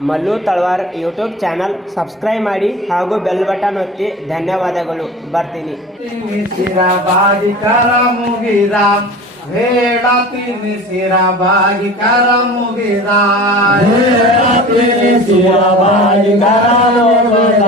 Mallu Talawar YouTube channel subscribe ಮಾಡಿ ಹಾಗೂ bell button ಒತ್ತಿ. ಧನ್ಯವಾದಗಳು. ಬರ್ತೀನಿ. ಬಾಗಿ ಕರ ಮುಗಿದ ಹೇಳತೀನಿ ಬಾಗಿ ಕರ ಮುಗಿದ ಹೇಳತೀನಿ ಬಾಗಿ ಕರ ಮುಗಿದ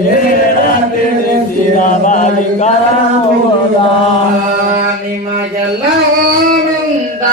ಹೇಳತೀನಿ ಬಾಗಿ ಕರ ಮುಗಿದ ನಿಮಗೆಲ್ಲ ಆನಂದ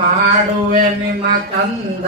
ಮಾಡುವೆ ನಿಮ್ಮ ಕಂದ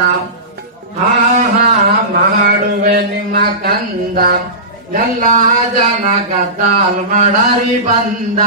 ಮಾಡುವೆ ನಿಮ್ಮ ಕಂದ ಎಲ್ಲ ಜನ ಗದ್ದಾಲ್ ಮಾಡರಿ ಬಂದ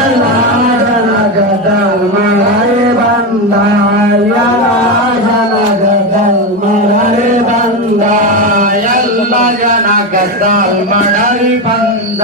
ಎಲ್ಲ ಜನ ಗದ್ದಲ್ ಮಾಡರಿ ಬಂದ ಎಲ್ಲ ಜನ ಗದ್ದಲ್ ಮಾಡರಿ ಬಂದ ಎಲ್ಲ ಜನ ಗದ್ದಾಲ್ ಮಾಡರಿ ಬಂದ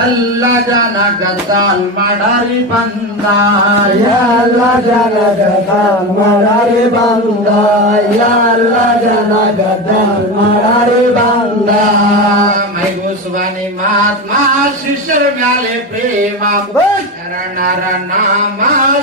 ಎಲ್ಲ ಜನ ಗದ್ದಾಲ್ ಮಾಡರಿ ಬಂದ ಎಲ್ಲ ಜನ ಗದ್ದಲ್ ಮಾಡರಿ ಬಂದ ಎಲ್ಲ ಜನ ಗದ್ದಲ್ ಮಾಡರಿ ಬಂದ ಮೈಗೂಸುವನಿ ಮಹಾತ್ಮ ಶಿಷ್ಯರ ಮ್ಯಾಲೆ ಪ್ರೇಮ ಶರಣರ ನಾಮ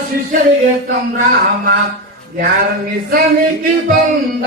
ಶಿಷ್ಯರಿಗೆ ಸಂಭ್ರಮ ಯಾರ ನಿಸನಿಗೆ ಬಂದ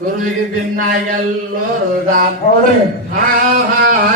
ಗುರುವಿಗೆ ಭಿನ್ನ ಎಲ್ಲೋರುದ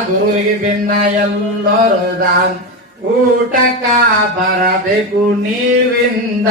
ಗುರುವಿಗೆ ಭಿನ್ನ ಎಲ್ಲೋರುದ ಊಟಕ ಬರಬೇಕು ನೀವಿಂದ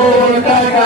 ಊಟಕ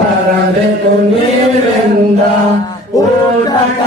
ಬರಬೇಕು ನೀರಿಂದ ಊಟಕ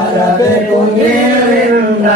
ಬರಬೇಕು ನೀರಿಂದ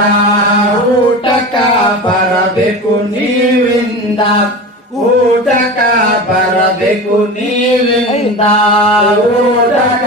ಊಟಕ ಬರಬೇಕು ನೀವಿಂದ ಊಟಕ ಬರಬೇಕು ನೀವಿಂದ ಊಟಕ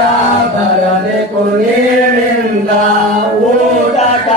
ಬರಬೇಕು ನೀರಿಂದ ಊಟಕ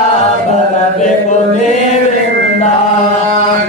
ಬರಬೇಕು ನೀರಿಂದ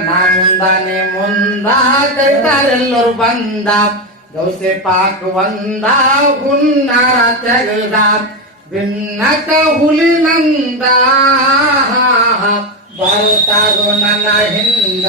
ನಂದನೆ ಮುಂದ ಕೈತಾರೆಲ್ಲರೂ ಬಂದ ದೋಸೆ ಪಾಕ್ ಒಂದ ಹುನ್ನಾರ ತೆಗೆದ ಭಿನ್ನಕ ಹುಲಿನಂದ ಬರುತ್ತಾದು ನನ್ನ ಹಿಂದ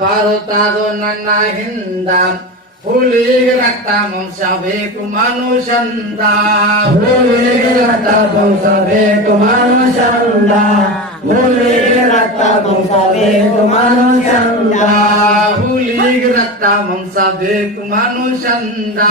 ಬರುತ್ತಾದು ನನ್ನ ಹಿಂದ ಹುಲಿಗೆ ರಕ್ತ ಮಾಂಸ ಬೇಕು ಮನುಷ್ಯಂದ ಹುಲಿಗೆ ರಕ್ತ ಮಾಂಸ ಬೇಕು ಮನುಷ್ಯಂದ ಹುಲಿಗೆ ರಕ್ತ ಮಾಂಸ ಬೇಕು ಮನುಷ್ಯಂದ ಹುಲಿಗೆ ರಕ್ತ ಮಾಂಸ ಬೇಕು ಮನುಷ್ಯಂದ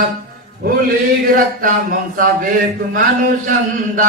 ಹುಲಿಗೆ ರಕ್ತ ಮಾಂಸ ಬೇಕು ಮನುಷ್ಯಂದ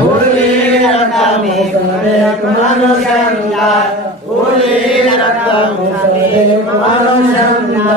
ಹುಲಿಗೆ ರಕ್ತ ಮಾಂಸ ಬೇಕು ಮನುಷ್ಯಂದ ಹುಲಿಗೆ ರಕ್ತ ಮಾಂಸ ಬೇಕು ಮನುಷ್ಯಂದ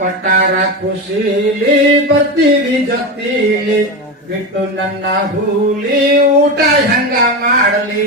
ಕೊಟ್ಟಾರ ಖುಷಿಲಿ ಬರ್ತೀವಿ ಜೊತೀಲಿ ಬಿಟ್ಟು ನನ್ನ ಹೂಲಿ ಊಟ ಹೆಂಗ ಮಾಡಲಿ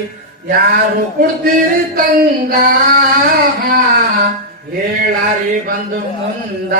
ಯಾರು ಕೊಡ್ತೀರಿ ತಂದ ಹೇಳಾರಿ ಬಂದು ಮುಂದ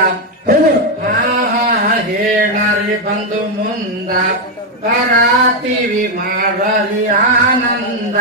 ಹೇಳಾರಿ ಬಂದು ಮುಂದ ಬರಾತೀವಿ ಮಾಡಲಿ ಆನಂದ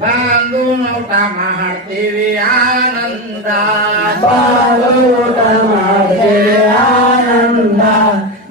ಬಂದು ಊಟ ಮಾಡ್ತೀವಿ ಆನಂದ ಬಾಳು ಊಟ ಮಾಡ್ತೀವಿ ಆನಂದ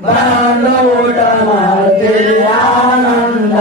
ಬಾಳು ಊಟ ಮಾಡ್ತೀವಿ ಆನಂದ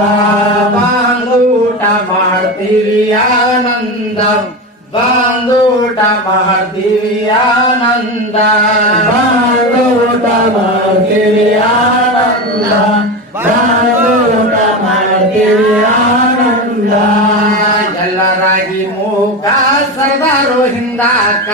ಬಂದು ಊಟ ಮಾಡ್ತೀವಿ ಆನಂದ ಬಂದು ಊಟ ಮಾಡ್ತೀವಿ ಆನಂದ ಬಾಳು ಊಟ ಮಾಡ್ತೀವಿ ಆನಂದ ಬಾಳು ಊಟ ಮಾಡ್ತೀವಿ ಆನಂದ ಎಲ್ಲರಾಗಿ ಮೂಕ ಸರ್ದಾರು ಹಿಂದಾಕ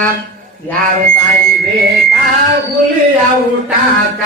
ಯಾರು ತಾಯಿ ಬೇಕಾ ಹುಲಿಯ ಊಟಕ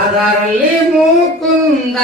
ಅದರಲ್ಲಿ ಮೂಕುಂದ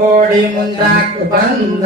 ಓಡಿ ಮುಂದಾಕ ಬಂದ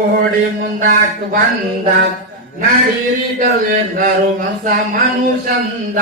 ಓಡಿ ಮುಂದಾಕ ಬಂದ ನಡೀರಿ ಕರುವೆಂದರು ಮನಸ ಮನುಷ್ಯಂದ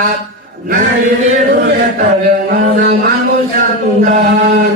ನಡೀರಿ ಗುರುವೆತ್ತವೆ ಮನಸ ಮನುಷ್ಯಂದ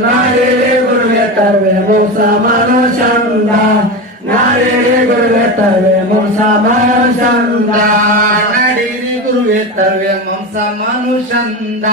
ನಾಡಿರಿ ಗುರುವೆ ತರುವೆ ಮೋಸ ಮನುಷ್ಯಂದ ನಾಡಿರಿ ಗುರುವೆ ತರುವೆ ಮೋಸ ಮನುಷ್ಯಂದ ನಡೀರಿ ಗುರುವೆ ತರುವೆ ಮಾಂಸ ಮನುಷ್ಯಂದ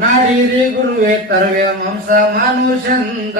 ನಡೀರಿ ಗುರುವೆ ತರುವೆ ಮಾಂಸ ಮನುಷ್ಯಂದ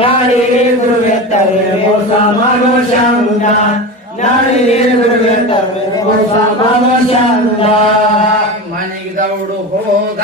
ನಾಡಿರಿ ಗುರುವೆ ತರುವೆ ಮೋಸ ಮನುಷ್ಯಂದ ನಾಡಿರಿ ಗುರುವೆ ತರುವೆ ಮೋಸ ಮನುಷ್ಯಂದ ಮನಿಗೆ ದೌಡು ಹೋದ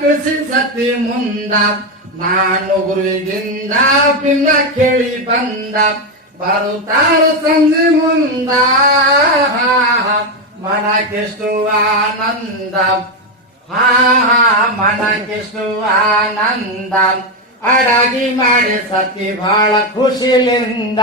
ಕೃಷಿ ಸತಿ ಮುಂದ ನಾನು ಗುರುವಿಗಿಂದ ಪಿನ್ನ ಕೇಳಿ ಬಂದ ಬರುತ್ತಾರ ಸಂಜೆ ಮುಂದ ಮನಕ್ಕೆಷ್ಟು ಆನಂದ ಮನಕ್ಕೆಷ್ಟು ಆನಂದ ಅಡಗಿ ಮಾಡಿ ಸತಿ ಬಹಳ ಖುಷಿಲಿಂದ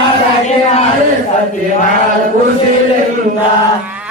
ಅಡಗಿ ಮಾಡಿ ಸತಿ ಬಹಳ ಖುಷಿಲಿಂದ ಚಂದ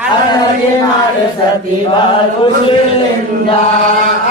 ಅಡಗಿ ಮಾಡಿ ಸತಿ ಬಾಳ ಖುಷಿಲಿಂದ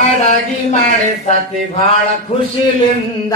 ಅಡಗಿ ಮಾಡಿ ಸತಿ ಬಹಳ ಖುಷಿಲಿಂದ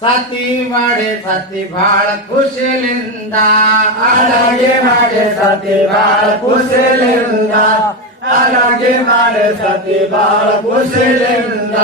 ಸತಿ ಮಾಡಿ ಸತಿ ಬಹಳ ಖುಷಿಲಿಂದ ಅಡಗಿ ಮಾಡಿ ಸತಿ ಬಾಳ ಖುಷಿಲಿಂದ ಅಡಗಿ ಮಾಡಿ ಸತಿ ಬಾಳ ಖುಷಿಲಿಂದ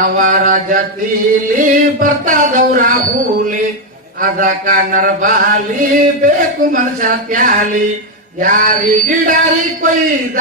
ಅವರ ಜತೀಲಿ ಬರ್ತದವ್ರ ಹೂಲಿ ಅದಕ್ಕ ನರಬಾಲಿ ಬೇಕು ಮನುಷ್ಯ ಪ್ಯಾಲಿ ಯಾರಿಗಿಡಾರಿ ಕೊಯ್ದ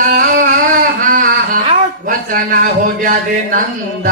ವಚನ ಹೋಗ್ಯದೆ ನಂದ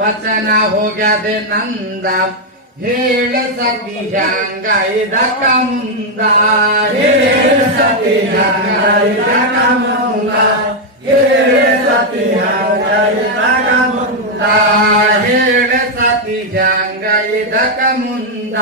ವಚನ ಹೋಗ್ಯದೆ ನಂದ ಹೇಳ ಸತಿ ಹ್ಯಾಂಗ ಇದಕ್ಕ ಮುಂದ ಹೇಳ ಸತಿ ಹ್ಯಾಂಗ ಇದಕ್ಕ ಮುಂದ ಹೇಳ ಸತಿ ಹ್ಯಾಂಗ ಇದಕ್ಕ ಮುಂದ ಹೇಳ ಸತಿ ಹ್ಯಾಂಗ ಇದಕ್ಕ ಮುಂದ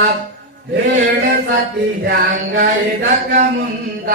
ಹೇಳ ಸತಿ ಹ್ಯಾಂಗ ಇದಕ್ಕ ಮುಂದ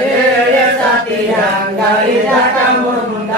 ಹೇಳ ಸತಿ ಹ್ಯಾಂಗ ಇದಕ್ಕ ಮುಂದ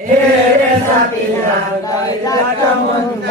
ಹೇಳ ಸತಿ ಹ್ಯಾಂಗ ಇದಕ್ಕ ಮುಂದ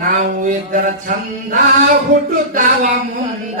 ನಾವು ಇದ್ದರ ಚಂದ ಹುಟ್ಟುತ್ತಾವ ಮುಂದ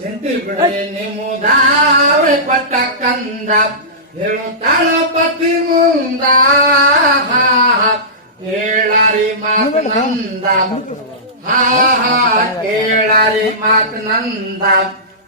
ಚಿಂತಿ ಬಿಡಿ ನಿಮ್ಮುದಾವೆ ಕೊಟ್ಟ ಕಂದ ಹೇಳುತ್ತಾಳ ಪತಿ ಮುಂದ ಕೇಳರಿ ಮಾತು ನಂದ ಕೇಳರಿ ಮಾತು ನಂದ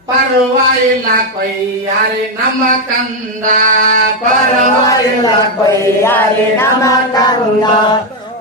ಪರವಾಗಿಲ್ಲ ಕೊಯ್ಯಾರಿ ನಮ್ಮ ಕಂದ ಪರವಾಗಿಲ್ಲ ಕೊಯ್ಯಾರಿ ನಮ್ಮ ಕಂದ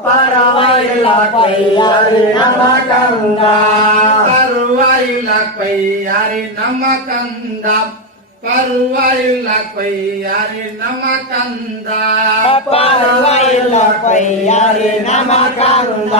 ಪರವಾಗಿಲ್ಲ ಕೊಯ್ಯಾರಿ ನಮ್ಮ ಕಂದ ಪರವಾಗಿಲ್ಲ ಕೊಯ್ಯಾರಿ ನಮ್ಮ ಕಂದ ಪರವಾಗಿಲ್ಲ ಕೊಯ್ಯಾರಿ ನಮ್ಮ ಕಂದ ಪರವಾಗಿಲ್ಲ ಕೊಯ್ಯಾರಿ ನಮ್ಮ ಕಂದ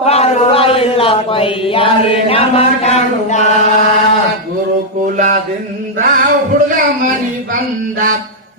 ಪರವಾಗಿಲ್ಲ ಕೊಯ್ಯಾರಿ ನಮ್ಮ ಕಂದ ಗುರುಕುಲದಿಂದ ಹುಡುಗ ಮನಿ ಬಂದ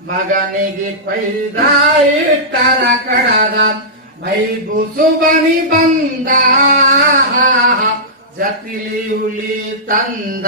ಮಗನಿಗೆ ಕೊಯ್ದ ಇಟ್ಟರ ಕಡದ ಮೈ ಬುಸು ಬನಿ ಬಂದ ಜತಿಲಿ ಹುಲಿ ತಂದ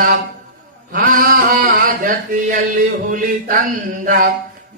ಜತಿಯಲ್ಲಿ ಹುಲಿ ತಂದ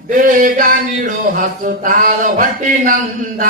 ಬೇಗ ನೀಡು ಹಸುತ್ತಾದ ಹೊಟ್ಟಿನಂದ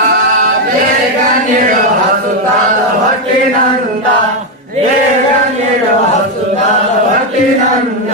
ಬೇಗ ನೀಡು ಹಸುತ್ತಾದ ಹೊಟ್ಟಿನಂದ ಬೇಗ ನೀಡು ಹಸುತ್ತಾದ ಹೊಟ್ಟಿನಂದ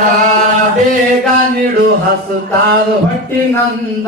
ಬೇಗ ನೀಡು ಹಸುತ್ತಾದ ಹೊಟ್ಟಿನಂದ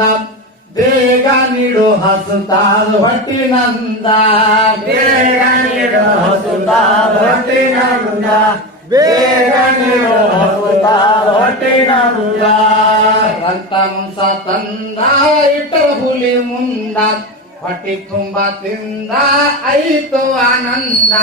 ಬೇಗ ನೀಡು ಹಸುತ್ತಾದ ಹೊಟ್ಟಿನಂದ ಬೇಗ ನೀಡು ಹಸುತ್ತಾದ ಹೊಟ್ಟಿನಂದ ಬೇಗ ನೀಡು ಹಸುತ್ತಾದ ಹೊಟ್ಟಿನಂದ ರಂತಂಸ ತಂದ ಇಟ್ಟರ ಹುಲಿ ಮುಂದ ಹೊಟ್ಟಿ ತುಂಬ ತಿಂದ ಐತು ಆನಂದ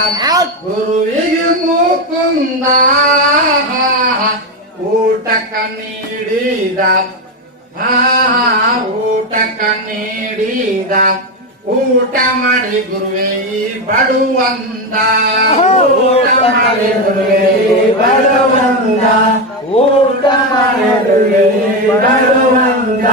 ಗುರುವಿಗೆ ಮುಕುಂದ ಊಟಕ ನೀಡಿದ ಊಟಕ ನೀಡಿದ ಊಟ ಮಾಡಿ ಗುರುವೇ ಬಡುವಂದ ಊಟ ಮಾಡಿ ಗುರುವೇ ಬಡುವಂದ ಊಟ ಮಾಡಿ ಗುರುವೇ ಬಡುವಂದ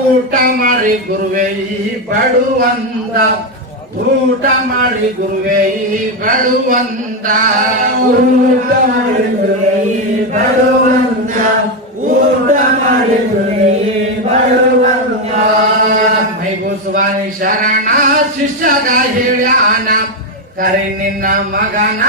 ಊಟ ಮಾಡಿ ಗುರುವೇ ಬಡುವಂದ ಊಟ ಮಾಡಿ ಗುರುವೇ ಬಡುವಂದ ಊಟ ಮಾಡಿ ಗುರುವೇ ಬಡುವಂದ ಊಟ ಮಾಡಿ ಗುರುವೇ ಬಡುವಂದ ಮೈಗೂಸುವಾನಿ ಶರಣ ಶಿಷ್ಯಗ ಹೇಳ್ಯಾನ ಕರಿ ನಿನ್ನ ಮಗನ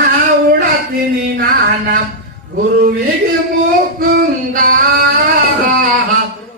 ಉಡತೀನಿ ನಾನ ಗುರುವಿಗೆ ಮುಕುಂದ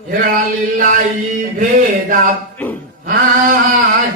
ಹೇಳಲಿಲ್ಲ ಈ ಭೇದ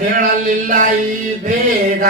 ಹೇಳಲಿಲ್ಲ ಈ ಭೇದ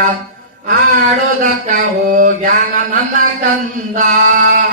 ಆಡೋದಕ್ಕ ಹೋಗ್ಯಾನ ನನ್ನ ಕಂದ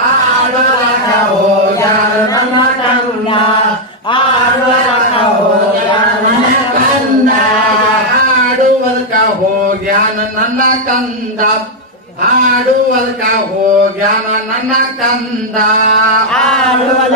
ಆಡುವಕ ಹೋಗ್ಯಾನ ನನ್ನ ಕಂದ ಆಡುವಕ ಹೋಗ್ಯಾನ ನನ್ನ ಕಂದ ಆಡುವುದಕ್ಕ ಹೋಗ್ಯಾನ ನನ್ನ ಕಂದ ಆಡುವುದಕ್ಕ ಹೋಗ್ಯಾನ ನನ್ನ ಕಂದ ಆಡುವಕ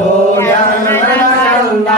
ಹೋಗ್ಯಾನ ನನ್ನ ಕಂದ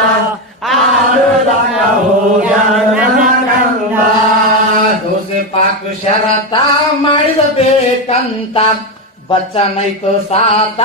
ಆಡುವಕ ಹೋಗ್ಯಾನ ನನ್ನ ಕಂದ ದೋಸೆ ಪಾಕು ಶರತ ಮಾಡಿದ ಬೇಕಂತ ಬಚ್ಚನೈತು ಸಾತ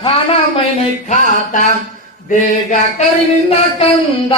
ಖಾನ ಮೈನೈ ಖಾತ ಬೇಗ ಕರಿನಿಂದ ಕಂದ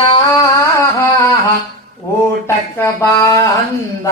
ಊಟಕ್ಕ ಬಾ ಅಂದ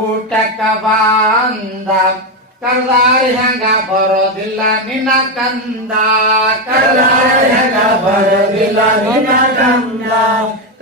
ಊಟಕ್ಕ ಬಾ ಅಂದ ಕರ್ದಾರಿ ಹಂಗ ಬರೋದಿಲ್ಲ ನಿನ್ನ ಕಂದ ಕರ್ದಾರಿ ಹಂಗ ಬರೋದಿಲ್ಲ ನಿನ್ನ ಕಂದ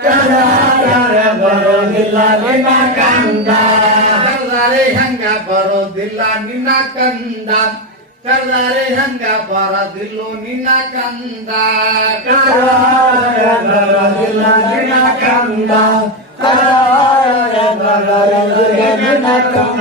ಕರೆದರೆ ಬರೋದಿಲ್ಲ ನಿನ್ನ ಕಂದ ಕರೆದರೆ ಹೆಂಗ ಬರೋದಿಲ್ಲ ನಿನ್ನ ಕಂದ ಕರೆದರೆ ಹೆಂಗ ಬರೋದಿಲ್ಲೋ ನಿನ್ನ ಕಂದ ಕರೆದರೆ ಬರೋದಿಲ್ಲ ನಿನ್ನ ಕಂದ ಕರೆದರೆ ಬರೋದಿಲ್ಲ ನಿನ್ನ ಕಂದ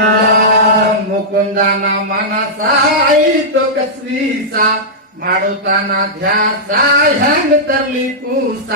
ಮುಕುಂದನ ಮನಸ ಆಯಿತು ಕಸ್ವೀಸ ಮಾಡುತ್ತಾನ ಧ್ಯಾಸ ಹೆಂಗ ತರ್ಲಿ ಕೂಸ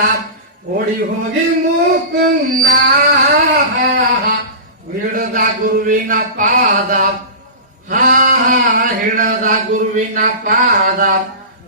ಓಡಿ ಹೋಗಿ ಮುಕುಂದ ಹಿಡದ ಗುರುವಿನ ಪಾದ ಹಿಡದ ಗುರುವಿನ ಪಾದ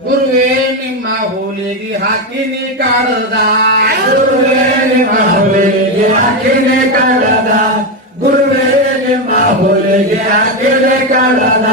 ಗುರುವೇ ನಿಮ್ಮ ಹೋಲಿಗೆ ಹಾಕಿನಿ ಕಾಡದ ಗುರುವೇ ನಿಮ್ಮ ಹೋಲಿಗೆ ಹಾಕಿನೆ ಕಡದ ಗುರುವೇ ನಿಮ್ಮ ಹೋಲಿಗೆ ಹಾಕಿನೆ ಕಡದ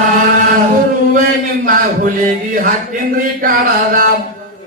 ಗುರುವೇ ನಿಮ್ಮ ಹುಲಿಗಿ ಹಾಕಿನ್ರಿ ಕಾಡದ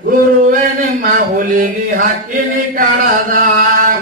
ಗುರುವೇ ನಿಮ್ಮ ಹುಲಿಗಿ ಹಾಕಿನಿ ಕಾಡದ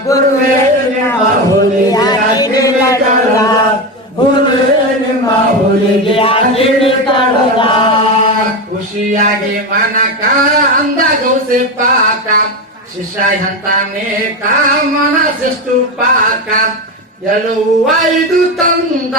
ಗುರುವೇ ನಿಮ್ಮ ಹೋಲಿಗೆ ಹಾಕಿನೆ ಕಡದ ಗುರುವೇ ನಿಮ್ಮ ಹೋಲಿಗೆ ಹಾಕಿನೆ ಕಡದ ಖುಷಿಯಾಗಿ ಮನಕ ಅಂದ ಗೌಸೆ ಪಾಕ ಶಿಷ್ಯ ಅಂತಾನೆ ಮನಸ್ಸೆಷ್ಟು ಪಾಕ ಎಲ್ಲವೂ ಐದು ತಂದ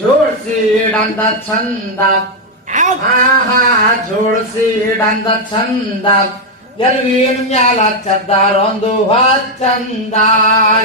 ಜೋಡಿಸಿ ಇಡಂದ ಚಂದ ಜೋಡಿಸಿ ಇಡಂದ ಚಂದ ಎಲ್ವೀನ್ ಮ್ಯಾಲ ಚದ್ದಾರೊಂದು ಚಂದ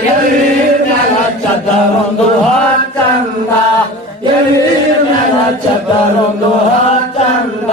ಎಲ್ಲಿನ ಮ್ಯಾಲ ಚದರೊಂದು ಚಂದ ಎಲ್ಲಿನ ಮ್ಯಾಲ ಚದರೊಂದು ಚಂದ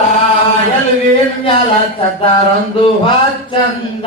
ಎಲ್ವೀನ್ ಮ್ಯಾಲ ಚದ್ದಾರೊಂದು ಚಂದ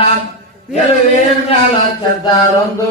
ಎಲ್ವೀನ್ ಮ್ಯಾಲ ಚದ್ದಾರೊಂದು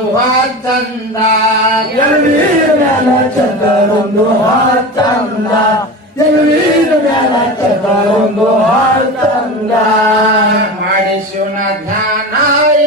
ಚಂದ ಎಲ್ಲಿನ ಮ್ಯಾಲ ಚದರೊಂದು ಚಂದ ಎಲ್ಲಿನ ಮ್ಯಾಲ ಚದರೊಂದು ಚಂದ ಮಾಡಿಸುನ ಧ್ಯಾನ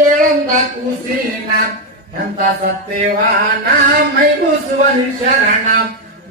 ಏಳಂದ ಕೂಸಿನ ಎಂತ ಸತ್ಯವಾನ ಮೈಗೂಸುವನಿ ಶರಣ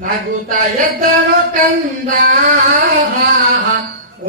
ನಗುತ್ತ ಎದ್ದನು ಕಂದ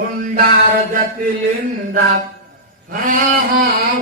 ಉಂಡಾರ ಜತಿಲಿಂದ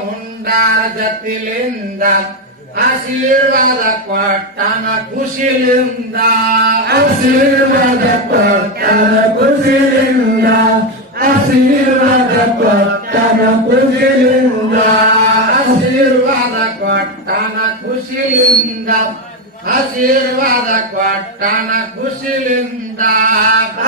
ಉಂಡಾರ ಜತಿಲಿಂದ ಆಶೀರ್ವಾದ ಕೊಟ್ಟನ ಖುಷಿಲಿಂದ ಆಶೀರ್ವಾದ ಕೊಟ್ಟನ ಖುಷಿಯಿಂದ ಆಶೀರ್ವಾದ ಕೊಟ್ಟನ ಖುಷಿಯಿಂದ ಆಶೀರ್ವಾದ ಕೊಟ್ಟನ ಖುಷಿಲಿಂದ ಆಶೀರ್ವಾದ ಕೊಟ್ಟನ ಖುಷಿಲಿಂದ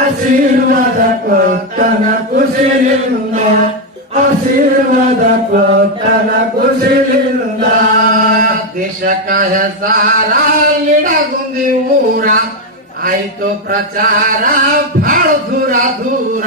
ಆಶೀರ್ವಾದ ಕೊಟ್ಟನ ಖುಷಿಯಿಂದ ಆಶೀರ್ವಾದ ಕೊಟ್ಟನ ಖುಷಿಯಿಂದ ದೇಶಕ ಹೆಸಾರ ಇಡಗುಂದಿ ಊರ ಆಯ್ತು ಪ್ರಚಾರ ಭಾಳ ದೂರ ದೂರ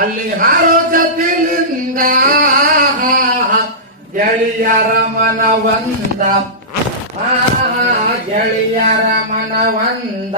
ಅಲ್ಲಿ ಹಾರೋ ಜತಿಲಿಂದ ಗೆಳೆಯರ ಮನವಂದ ಗೆಳೆಯರ ಮನವಂದ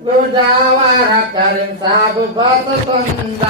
ಗುರುಜಾವಾರ ಕರೀಂ ಸಾಬ್ ಬಸ್ ತಂದ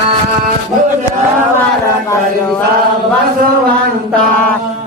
ಮುಜವಾರ ಕರೀಂ ಸಾಬ್ ಬಸವಂತ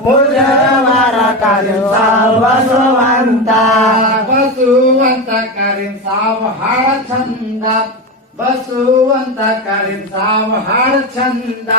ಮುಜವಾರ ಕರೀಂ ಸಾಬ್ ಬಸವಂತ ಬಸುವಂತ ಕರೀಂ ಸಾಬ್ ಹಾಳ ಚಂದ ಬಸುವಂತ ಕರೀಂ ಸಾಬ್ ಹಾಳ ಚಂದ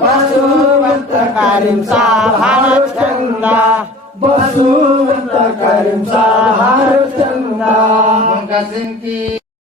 ಬಸವಂತ ಕರೀಂ ಸಾಬ್ ಹಾಳ ಚಂದ ಬಸವಂತ ಕರೀಂ ಸಾಬ್ ಹಾಳ ಚಂದ ಸಿಂಕಿ